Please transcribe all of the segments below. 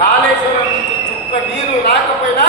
కాళేశ్వరం నుంచి చుక్క నీరు రాకపోయినా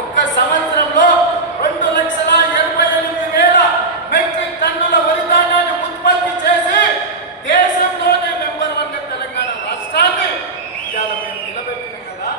ఒక్క సంవత్సరంలో 2,88,000 మెట్రిక్ టన్నుల వరి ధాన్యాన్ని ఉత్పత్తి చేసి దేశంలోనే నెంబర్ 1 తెలంగాణ రాష్ట్రాన్ని ఇవాళ మేము నిలబెట్టినాం కదా.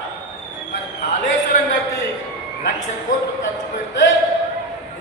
మరి కాళేశ్వరం కట్టి 1,00,000 కోట్లు ఖర్చు పెడితే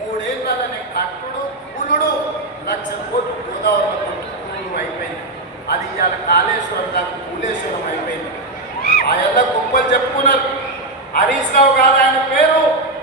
3 ఏళ్ళనే కట్టుడు కూలుడు 1,00,000 కోట్లు గోదావరిలో కూలుడు అయిపోయింది. అది ఇవాళ కాళేశ్వరం కాదు కూలేశ్వరం అయిపోయింది. ఆయన గొప్పలు చెప్పుకున్నారు. హరీష్ రావు కాదు ఆయన పేరు,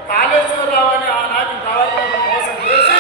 కాళేశ్వరరావు అని ఆనాటి గవర్నర్ మోసం చేసి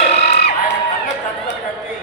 ఆయన కళ్ళ కట్టలు కట్టి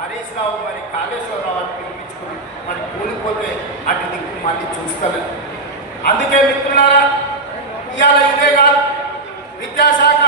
హరీష్ రావు మరి కాళేశ్వరరావు అని పిలిపించుకుని మరి కూలిపోతే అటు దిక్కు మళ్ళీ చూస్తలేదు. అందుకే మిత్రులారా ఇవాళ ఇదే కాదు, విద్యాశాఖ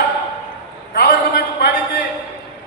గవర్నమెంట్ పనికి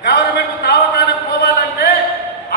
గవర్నమెంట్ కావడానికి పోవాలంటే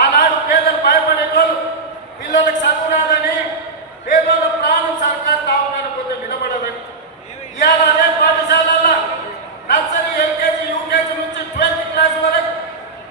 ఆనాడు పేదలు భయపడేటోళ్ళు, పిల్లలకు చదువురాదని పేదోళ్ళ ప్రాణం సర్కారు కావకపోతే నిలబడదని ఇవాళ అదే పాఠశాలల్లో నర్సరీ ఎల్కేజీ యూకేజీ నుంచి 12th క్లాస్ వరకు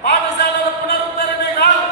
పాఠశాలల పునరుద్ధరణే కాదు,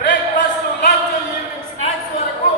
బ్రేక్ఫాస్ట్ లంచ్ ఈవినింగ్ స్నాక్స్ వరకు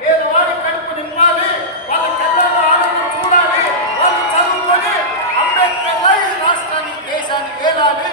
పేదవాడి కడుపు నింపాలి, వాళ్ళ కళ్ళల్లో ఆనందం చూడాలి, వాళ్ళు చదువుకొని అంబేద్కర్ ఈ రాష్ట్రాన్ని దేశాన్ని ఏలాలి.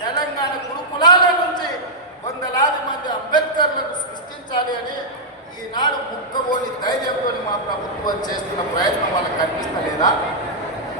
తెలంగాణ గురుకులాల నుంచి 100,000 మంది అంబేద్కర్లను సృష్టించాలి అని ఈనాడు ముక్కబోని ధైర్యంతో మా ప్రభుత్వం చేస్తున్న ప్రయత్నం వాళ్ళకి కనిపిస్తలేదా?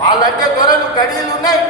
వాళ్ళంటే దొరలు గడియలు ఉన్నాయి,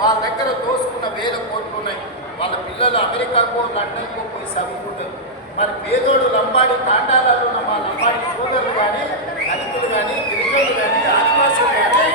వాళ్ళ దగ్గర దోసుకున్న 1,000 కోట్లు ఉన్నాయి. వాళ్ళ పిల్లలు అమెరికాకో లండన్కో పోయి చదువుకుంటారు. మరి పేదోడు లంబాడి తాండాలలో ఉన్న మా లంబాడి సోదరులు కానీ దళితులు కానీ గిరిజనులు కానీ ఆదివాసులు కానీ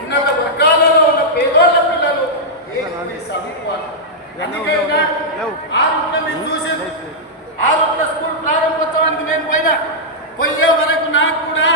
ఉన్నత వర్గాలలో ఉన్న పేదోళ్ళ పిల్లలు ఏది చదువుకోవాలి. అందుకే మీరు చూసింది 6 స్కూల్ ప్రారంభోత్సవానికి నేను పోయే వరకు నాకు కూడా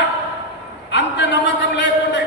అంత నమ్మకం లేకుండే.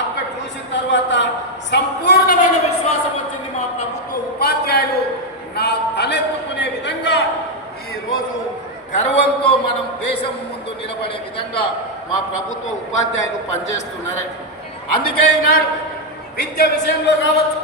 అక్కడ చూసిన తర్వాత సంపూర్ణమైన విశ్వాసం వచ్చింది. మా ప్రభుత్వ ఉపాధ్యాయులు నా తలెత్తుకునే విధంగా ఈరోజు గర్వంతో మనం దేశం ముందు నిలబడే విధంగా మా ప్రభుత్వ ఉపాధ్యాయులు పనిచేస్తున్నారని. అందుకే ఈనాడు విద్య విషయంలో కావచ్చు,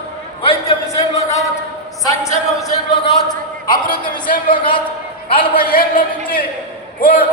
వైద్య విషయంలో కావచ్చు, సంక్షేమ విషయంలో కావచ్చు, అభివృద్ధి విషయంలో కావచ్చు 40 ఏళ్ల నుంచి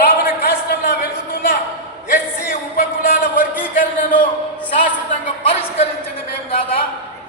రావణ కాష్టంలా వెలుగుతున్న ఎస్సీ ఉపకులాల వర్గీకరణను శాశ్వతంగా పరిష్కరించింది మేము కాదా?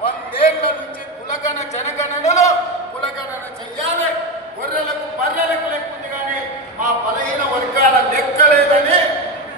100 ఏళ్ల నుంచి కులగణ జనగణనలో కులగణన చెయ్యాలి, గొర్రెలకు బర్రెలకు లెక్కుంది కానీ మా బలహీన వర్గాల లెక్కలేదని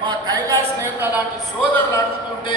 మా కైలాస్ నేత లాంటి సోదరులు అడుగుతుంటే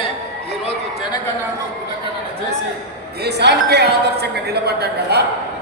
ఈరోజు జనగణనలో కులగణన చేసి దేశానికే ఆదర్శంగా నిలబడ్డాం కదా.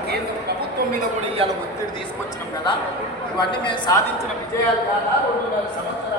కేంద్ర ప్రభుత్వం మీద కూడా ఇవాళ ఒత్తిడి తీసుకొచ్చినాం కదా. ఇవన్నీ మేము సాధించిన విజయాలు కాదా 2.5 సంవత్సరాలు